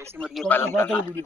देसी मुर्गी पालन करना है,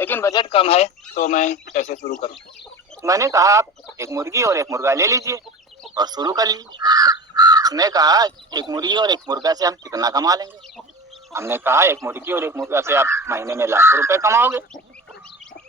लेकिन बजट कम है तो मैं कैसे शुरू करूं? मैंने कहा आप एक मुर्गी और एक मुर्गा ले लीजिए और शुरू कर लीजिए। उसने कहा एक मुर्गी और एक मुर्गा से हम कितना कमा लेंगे? हमने कहा एक मुर्गी और एक मुर्गा से आप महीने में लाखों रुपए कमाओगे।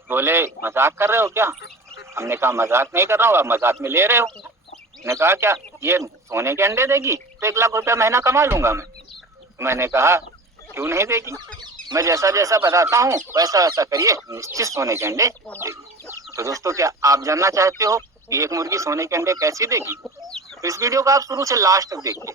बोले मजाक कर रहे हो क्या? हमने कहा मजाक नहीं कर रहा हूँ, आप मजाक में ले रहे हो। ने कहा क्या ये सोने के अंडे देगी तो 1 लाख रुपया महीना कमा लूंगा मैं? मैंने कहा क्यों नहीं देगी, मैं जैसा जैसा बताता हूँ वैसा वैसा करिए, निश्चित सोने के अंडे देगी। तो दोस्तों क्या आप जानना चाहते हो कि एक मुर्गी सोने के अंडे कैसी देगी? तो इस वीडियो को आप शुरू से लास्ट तक देखिए।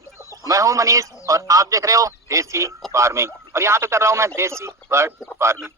मैं हूँ मनीष और आप देख रहे हो देसी फार्मिंग, और यहाँ पे कर रहा हूँ मैं देसी बर्ड फार्मिंग।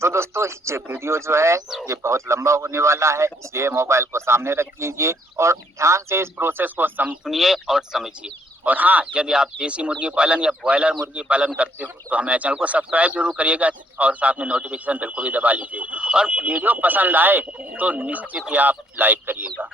तो दोस्तों ये वीडियो जो है ये बहुत लंबा होने वाला है, इसलिए मोबाइल को सामने रख लीजिए और ध्यान से इस प्रोसेस को सुनिए और समझिए। और हाँ, यदि आप देसी मुर्गी पालन या ब्रॉयलर मुर्गी पालन करते हो तो हमारे चैनल को सब्सक्राइब जरूर करिएगा और साथ में नोटिफिकेशन बिल को भी दबा लीजिए। और वीडियो पसंद आए तो निश्चित ही आप लाइक करिएगा।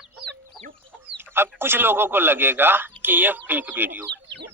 अब कुछ लोगों को लगेगा कि ये फेक वीडियो है,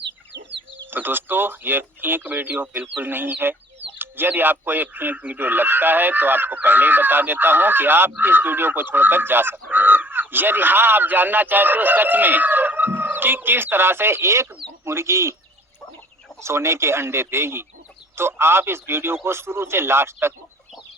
तो दोस्तों ये फेक वीडियो बिल्कुल नहीं है। यदि आपको ये फेक वीडियो लगता है तो आपको पहले ही बता देता हूँ कि आप इस वीडियो को छोड़कर जा सकते हैं। यदि हाँ आप जानना चाहते हो सच में कि किस तरह से एक मुर्गी सोने के अंडे देगी तो आप इस वीडियो को शुरू से लास्ट तक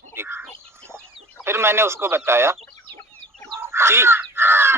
देखिए। फिर मैंने उसको बताया कि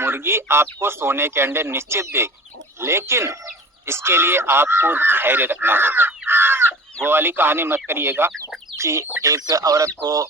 मुर्गी आपको सोने के अंडे निश्चित देगी, लेकिन इसके लिए आपको धैर्य रखना होगा। वो वाली कहानी मत करिएगा कि एक औरत को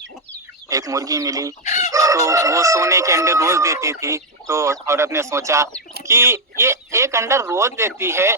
एक मुर्गी मिली तो वो सोने के अंडे रोज देती थी, तो औरत ने सोचा कि ये एक अंडा रोज देती है,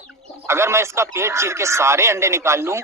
अगर मैं इसका पेट चीर के सारे अंडे निकाल लूं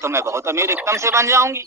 तो मैं बहुत अमीर एकदम से बन जाऊंगी।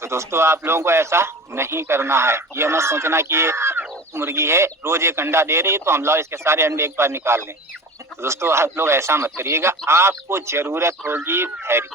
तो दोस्तों आप लोगों को ऐसा नहीं करना है। ये मत सोचना कि ये मुर्गी है रोज एक अंडा दे रही है तो हम लाओ इसके सारे अंडे एक बार निकाल लें। तो दोस्तों आप लोग ऐसा मत करिएगा। आपको जरूरत होगी धैर्य,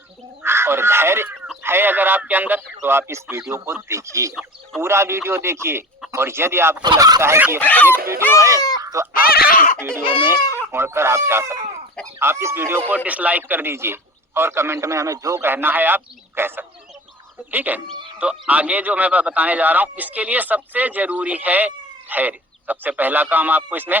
और धैर्य है अगर आपके अंदर तो आप इस वीडियो को देखिए, पूरा वीडियो देखिए। और यदि आपको लगता है कि ये फेक वीडियो है तो आप इस वीडियो में छोड़कर आप जा सकते हैं। आप इस वीडियो को डिसलाइक कर दीजिए और कमेंट में हमें जो कहना है आप कह सकते हैं, ठीक है? तो आगे जो मैं बताने जा रहा हूँ इसके लिए सबसे जरूरी है धैर्य। सबसे पहला काम आपको इसमें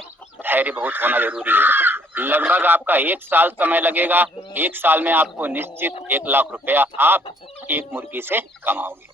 धैर्य बहुत होना जरूरी है। लगभग आपका 1 साल समय लगेगा। 1 साल में आपको निश्चित 1 लाख रुपया आप एक मुर्गी से कमाओगे।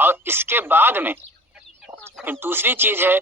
और इसके बाद में दूसरी चीज है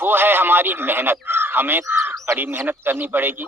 वो है हमारी मेहनत, हमें कड़ी मेहनत करनी पड़ेगी,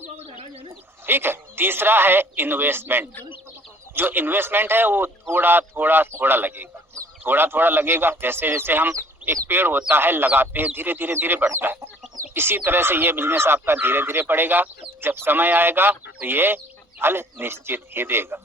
ठीक है? तीसरा है इन्वेस्टमेंट। जो इन्वेस्टमेंट है वो थोड़ा थोड़ा लगेगा, थोड़ा थोड़ा लगेगा। जैसे जैसे हम एक पेड़ होता है लगाते हैं धीरे धीरे बढ़ता है, इसी तरह से ये बिजनेस आपका धीरे धीरे बढ़ेगा। जब समय आएगा तो ये फल निश्चित ही देगा।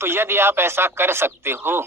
तो यदि आप ऐसा कर सकते हो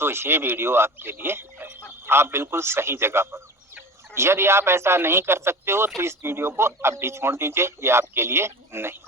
तो ये वीडियो आपके लिए है, आप बिल्कुल सही जगह पर हो। यदि आप ऐसा नहीं कर सकते हो तो इस वीडियो को अब भी छोड़ दीजिए, ये आपके लिए नहीं।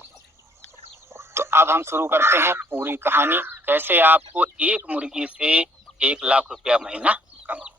तो अब हम शुरू करते हैं पूरी कहानी, कैसे आपको एक मुर्गी से 1 लाख रुपया महीना कमाओ।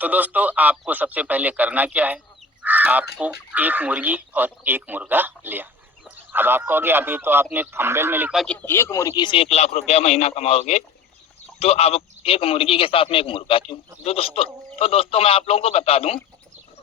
तो दोस्तों आपको सबसे पहले करना क्या है, आपको एक मुर्गी और एक मुर्गा लिया। अब आप कहोगे अभी तो आपने थंबनेल में लिखा कि एक मुर्गी से 1 लाख रुपया महीना कमाओगे, तो अब एक मुर्गी के साथ में एक मुर्गा क्यों? तो दोस्तों मैं आप लोगों को बता दूं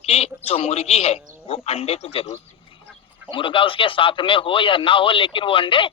कि जो मुर्गी है वो अंडे तो जरूर देगी, मुर्गा उसके साथ में हो या ना हो लेकिन वो अंडे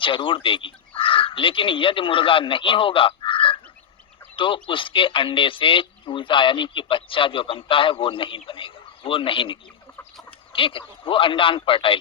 जरूर देगी। लेकिन यदि मुर्गा नहीं होगा तो उसके अंडे से चूजा यानी कि बच्चा जो बनता है वो नहीं बनेगा, वो नहीं निकलेगा, ठीक है? वो अंडा अनफर्टाइल।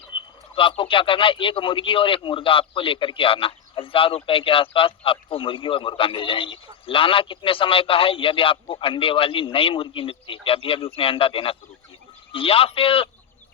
तो आपको क्या करना है, एक मुर्गी और एक मुर्गा आपको लेकर के आना है। 1000 रुपए के आसपास आपको मुर्गी और मुर्गा मिल जाएंगे। लाना कितने समय का है, यदि आपको अंडे वाली नई मुर्गी मिलती है, अभी अभी उसने अंडा देना शुरू किया, या फिर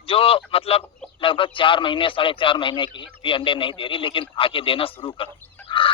जो मतलब लगभग 4 महीने 4.5 महीने की भी अंडे नहीं दे रही लेकिन आगे देना शुरू कर,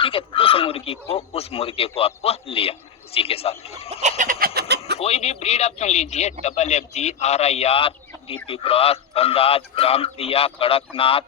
ठीक है? उस मुर्गे को आपको लिया उसी के साथ। कोई भी ब्रीड आप चुन लीजिए, FFG, RIR, DP cross, Dhanraj, Gram Priya, Kadaknath,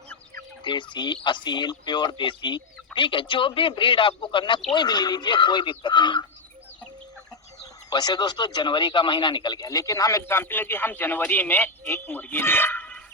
desi, Aseel, pure देसी, ठीक है? जो भी ब्रीड आपको करना है कोई भी ले लीजिए, कोई दिक्कत नहीं। वैसे दोस्तों जनवरी का महीना निकल गया, लेकिन हम एग्जाम्पल कि हम जनवरी में एक मुर्गी लिया,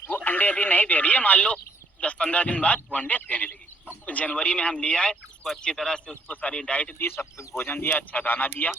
वो अंडे अभी नहीं दे रही है, मान लो 10-15 दिन बाद वो अंडे देने लगेगी। तो जनवरी में हम ले आए, उसको अच्छी तरह से उसको सारी डाइट दी, सब कुछ भोजन दिया, अच्छा दाना दिया,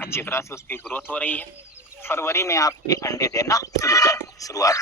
अच्छी तरह से उसकी ग्रोथ हो रही है। फरवरी में आपके अंडे देना शुरू कर शुरुआत।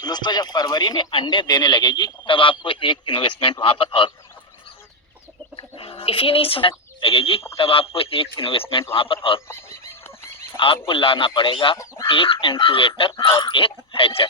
दोस्तों जब फरवरी में अंडे देने लगेगी तब आपको एक इन्वेस्टमेंट वहां पर और लगेगी, तब आपको एक इन्वेस्टमेंट वहां पर और आपको लाना पड़ेगा एक इंक्यूबेटर और एक हैचर।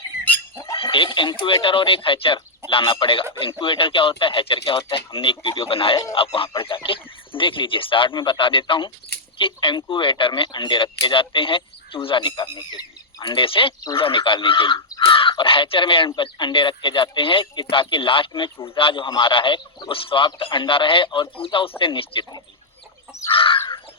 एक इंक्यूबेटर और एक हैचर लाना पड़ेगा। इंक्यूबेटर क्या होता है, हैचर क्या होता है, हमने एक वीडियो बनाया, आप वहां पर जाके देख लीजिए। स्टार्ट में बता देता हूँ कि इंक्यूबेटर में अंडे रखे जाते हैं चूजा निकालने के लिए, अंडे से चूजा निकालने के लिए, और हैचर में अंडे रखे जाते हैं कि ताकि लास्ट में चूजा जो हमारा है वो सॉफ्ट अंडा रहे और चूजा उससे निश्चित निकले।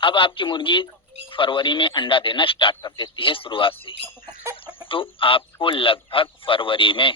अब आपकी मुर्गी फरवरी में अंडा देना स्टार्ट कर देती है शुरुआत से, तो आपको लगभग फरवरी में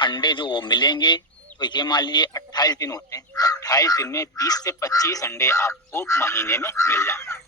अंडे जो वो मिलेंगे, तो ये मान लीजिए 28 दिन होते हैं, 28 दिन में 20 से 25 अंडे आपको महीने में मिल जाएंगे।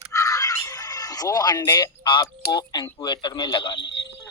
वो अंडे आपको इंक्यूबेटर में लगाने हैं,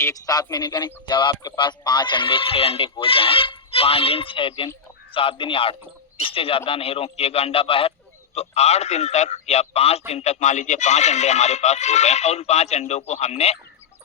एक साथ में नहीं करने। जब आपके पास 5 अंडे 6 अंडे हो जाएं, 5 दिन 6 दिन 7 दिन या 8 दिन, इससे ज्यादा नहीं रोकिएगा अंडा बाहर। तो 8 दिन तक या 5 दिन तक मान लीजिए 5 अंडे हमारे पास हो गए और उन 5 अंडों को हमने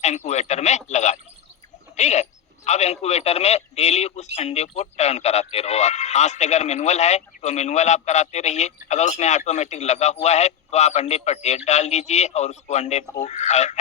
इंक्यूबेटर में लगा दिया, ठीक है। अब इंक्यूबेटर में डेली उस अंडे को टर्न कराते रहो आप। हाथ से अगर मैनुअल है तो मैनुअल आप कराते रहिए, अगर उसमें ऑटोमेटिक लगा हुआ है तो आप अंडे पर डेट डाल दीजिए और उसको अंडे को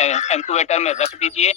इंक्यूबेटर में रख दीजिए,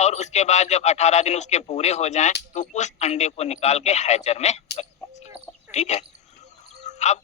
और उसके बाद जब 18 दिन उसके पूरे हो जाएं तो उस अंडे को निकाल के हैचर में रख दीजिए, ठीक है। अब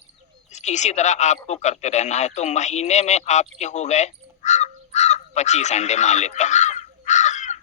इसकी इसी तरह आपको करते रहना है। तो महीने में आपके हो गए 25 अंडे मान लेता हूँ,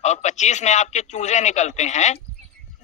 और 25 में आपके चूजे निकलते हैं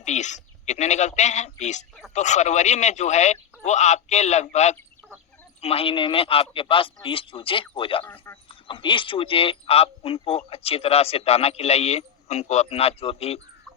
20। कितने निकलते हैं? 20। तो फरवरी में जो है वो आपके लगभग महीने में आपके पास 20 चूजे हो जाते हैं। 20 चूजे आप उनको अच्छी तरह से दाना खिलाइए, उनको अपना जो भी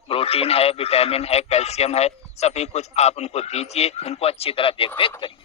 प्रोटीन है, विटामिन है, कैल्शियम है, सभी कुछ आप उनको दीजिए, उनको अच्छी तरह देख रेख करिए,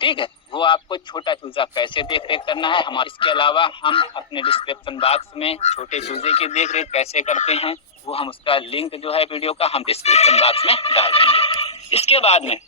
ठीक है। वो आपको छोटा चूजा कैसे देख रेख करना है हमारे, इसके अलावा हम अपने डिस्क्रिप्शन बॉक्स में छोटे चूजे की देख रेख कैसे करते हैं वो हम उसका लिंक जो है वीडियो का हम डिस्क्रिप्शन बॉक्स में डाल देंगे। इसके बाद में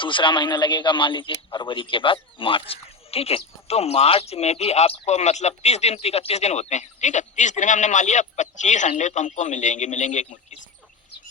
दूसरा महीना लगेगा, मान लीजिए फरवरी के बाद मार्च, ठीक है। तो मार्च में भी आपको मतलब 30 दिन 31 दिन होते हैं, ठीक है। 30 दिन में हमने मान लिया 25 अंडे तो हमको मिलेंगे एक मुर्गी से।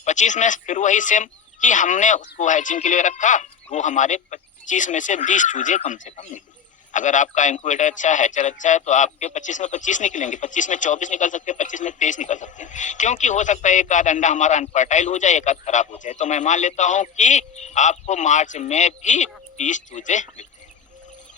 25 में फिर वही सेम कि हमने उसको हैचिंग के लिए रखा, वो हमारे 25 में से 20 चूजे कम से कम निकले। अगर आपका इंक्यूबेटर अच्छा है, हैचर अच्छा है, तो आपके 25 में 25 निकलेंगे, 25 में 24 निकल सकते हैं, 25 में 23 निकल सकते हैं, क्योंकि हो सकता है एक आध अंडा हमारा अनफर्टाइल हो जाए, एक आध खराब हो जाए। तो मैं मान लेता हूँ कि आपको मार्च में भी 20 चूजे मिलते हैं।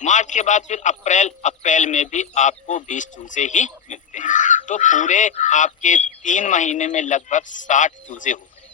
मार्च के बाद फिर अप्रैल में भी आपको 20 चूजे ही मिलते हैं। तो पूरे आपके 3 महीने में लगभग 60 चूजे हो गए,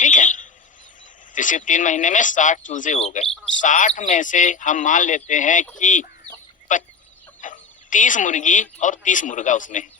ठीक है। जैसे 3 महीने में 60 चूजे हो गए। 60 में से हम मान लेते हैं कि 30 मुर्गी और 30 मुर्गा उसमें है।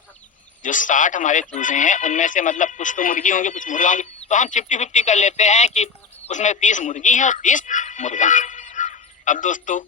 जो 60 हमारे चूजे हैं उनमें से मतलब कुछ तो मुर्गी होंगे, कुछ मुर्गा होंगे, तो हम 50-50 कर लेते हैं कि उसमें 30 मुर्गी हैं और 30 मुर्गा हैं। अब दोस्तों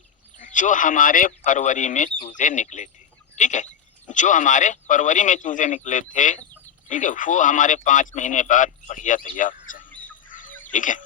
जो हमारे फरवरी में चूजे निकले थे, ठीक है, जो हमारे फरवरी में चूजे निकले थे, ठीक है, वो हमारे 5 महीने बाद बढ़िया तैयार हो जाएंगे, ठीक है।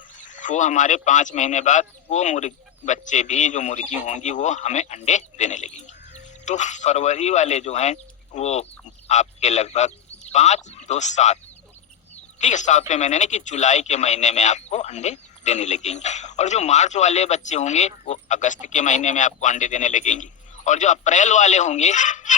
वो हमारे 5 महीने बाद वो बच्चे भी जो मुर्गी होंगी वो हमें अंडे देने लगेंगे। तो फरवरी वाले जो हैं वो आपके लगभग 5, 2, 7, ठीक है, 7वें महीने ने कि जुलाई के महीने में आपको अंडे देने लगेंगे। और जो मार्च वाले बच्चे होंगे वो अगस्त के महीने में आपको अंडे देने लगेंगे, और जो अप्रैल वाले होंगे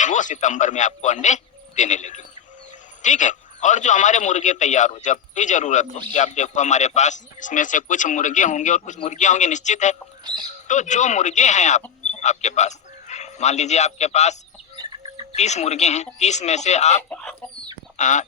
वो सितंबर में आपको अंडे देने लगेंगे, ठीक है। और जो हमारे मुर्गे तैयार हो, जब भी जरूरत हो कि आप देखो हमारे पास इसमें से कुछ मुर्गे होंगे और कुछ मुर्गियां होंगी, निश्चित है। तो जो मुर्गे हैं आपके पास, मान लीजिए आपके पास 30 मुर्गे हैं, 30 में से आप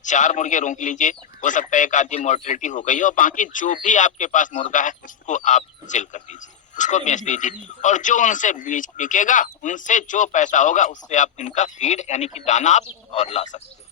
4 मुर्गे रोक लीजिए, हो सकता है एक आधी मोर्टेलिटी हो गई हो, बाकी जो भी आपके पास मुर्गा है उसको आप सेल कर दीजिए, उसको बेच दीजिए, और जो उनसे बिकेगा उनसे जो पैसा होगा उससे आप इनका फीड यानी कि दाना आप और ला सकते हो,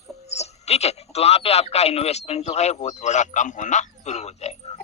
ठीक है। तो वहाँ पे आपका इन्वेस्टमेंट जो है वो थोड़ा कम होना शुरू हो जाएगा।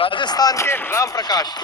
राजस्थान के राम प्रकाश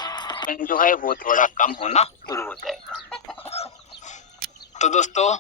जो है वो थोड़ा कम होना शुरू हो जाएगा। तो दोस्तों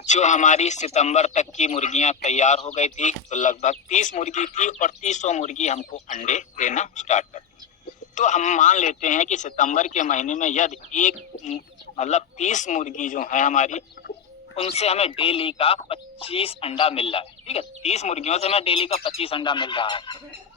जो हमारी सितंबर तक की मुर्गियां तैयार हो गई थी, तो लगभग 30 मुर्गी थी और 30 मुर्गी हमको अंडे देना स्टार्ट कर दी। तो हम मान लेते हैं कि सितंबर के महीने में यदि मतलब 30 मुर्गी जो है हमारी, उनसे हमें डेली का 25 अंडा मिल रहा है। ठीक है, 30 मुर्गियों से हमें डेली का 25 अंडा मिल रहा है,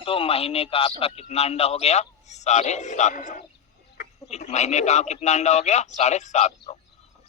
तो महीने का आपका कितना अंडा हो गया? 750। महीने का कितना अंडा हो गया? 750।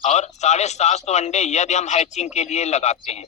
और 750 अंडे यदि हम हैचिंग के लिए लगाते हैं,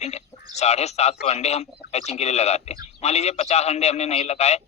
ठीक है, 750 अंडे हम हैचिंग के लिए लगाते हैं। मान लीजिए 50 अंडे हमने नहीं लगाए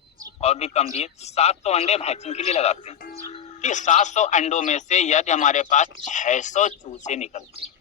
और भी कम दिए, 700 अंडे हम हैचिंग के लिए लगाते हैं। ठीक है, 700 अंडों में से यदि हमारे पास 600 चूजे निकलते हैं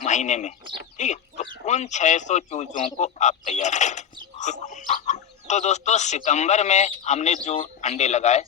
महीने में, ठीक है, तो उन 600 चूजों को आप तैयार करें। तो दोस्तों सितंबर में हमने जो अंडे लगाए,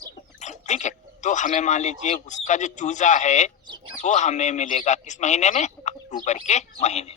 ठीक है, तो हमें मान लीजिए उसका जो चूजा है वो हमें मिलेगा किस महीने में? अक्टूबर के महीने।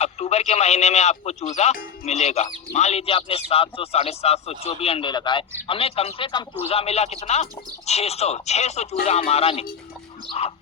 अक्टूबर के महीने में आपको चूजा मिलेगा। मान लीजिए आपने 700 750 जो भी अंडे लगाए, हमें कम से कम चूजा मिला कितना? 600 चूजा हमारा निकला।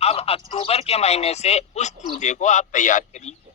अब अक्टूबर के महीने से उस चूजे को आप तैयार करिए।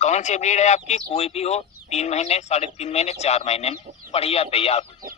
कौन सी ब्रीड है आपकी? कोई भी हो, 3 महीने, 3.5 महीने, 4 महीने में बढ़िया तैयार हो।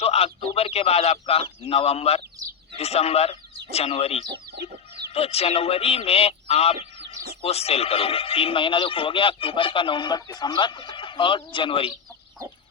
तो अक्टूबर के बाद आपका नवंबर, दिसंबर, जनवरी, तो जनवरी में आप उसको सेल करोगे। 3 महीना जो हो गया, अक्टूबर का, नवंबर, दिसंबर और जनवरी।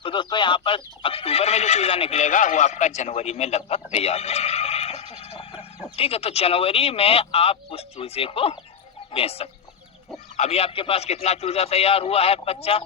तो दोस्तों यहाँ पर अक्टूबर में जो चूजा निकलेगा वो आपका जनवरी में लगभग तैयार हो जाएगा। ठीक है, तो जनवरी में आप उस चूजे को बेच सकते। अभी आपके पास कितना चूजा तैयार हुआ है बच्चा?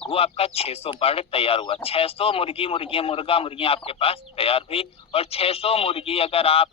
वो आपका 600 बर्ड तैयार हुआ। 600 मुर्गियां आपके पास तैयार हुई। और 600 मुर्गी अगर आप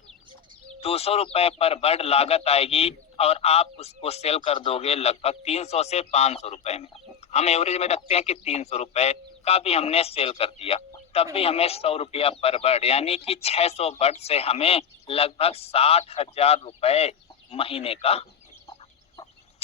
200 रुपए पर बर्ड लागत आएगी और आप उसको सेल कर दोगे लगभग 300 से 500 रुपए में। हम एवरेज में रखते हैं कि 300 रुपए का भी हमने सेल कर दिया, तब भी हमें 100 रुपया पर बर्ड, यानी कि 600 बर्ड से हमें लगभग 60,000 रुपए महीने का।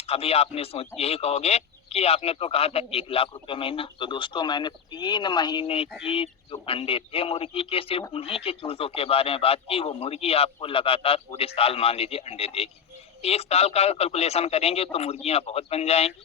अभी आपने यही कहोगे कि आपने तो कहा था 1 लाख रुपए महीना। तो दोस्तों मैंने 3 महीने की जो अंडे थे मुर्गी के, सिर्फ उन्हीं के चूजों के बारे में बात की। वो मुर्गी आपको लगातार पूरे साल मान लीजिए अंडे देगी। 1 साल का कैलकुलेशन करेंगे तो मुर्गियां बहुत बन जाएंगी।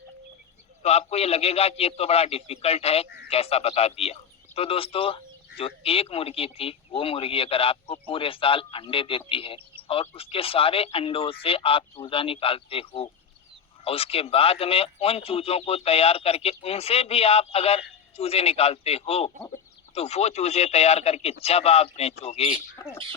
तो आपको ये लगेगा कि ये तो बड़ा डिफिकल्ट है, कैसा बता दिया। तो दोस्तों जो एक मुर्गी थी, वो मुर्गी अगर आपको पूरे साल अंडे देती है और उसके सारे अंडों से आप चूजा निकालते हो और उसके बाद में उन चूजों को तैयार करके उनसे भी आप अगर चूजे निकालते हो, तो वो चूजे तैयार करके जब आप बेचोगे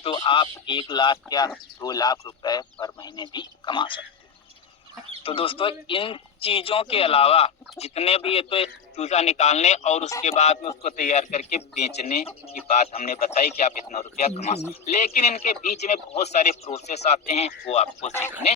तो आप 1 लाख या 2 लाख रुपए पर महीने भी कमा सकते हो। तो दोस्तों इन चीजों के अलावा जितने भी, ये तो चूजा निकालने और उसके बाद में उसको तैयार करके बेचने की बात हमने बताई कि आप इतना रुपया कमा सकते, लेकिन इनके बीच में बहुत सारे प्रोसेस आते हैं, वो आपको सीखने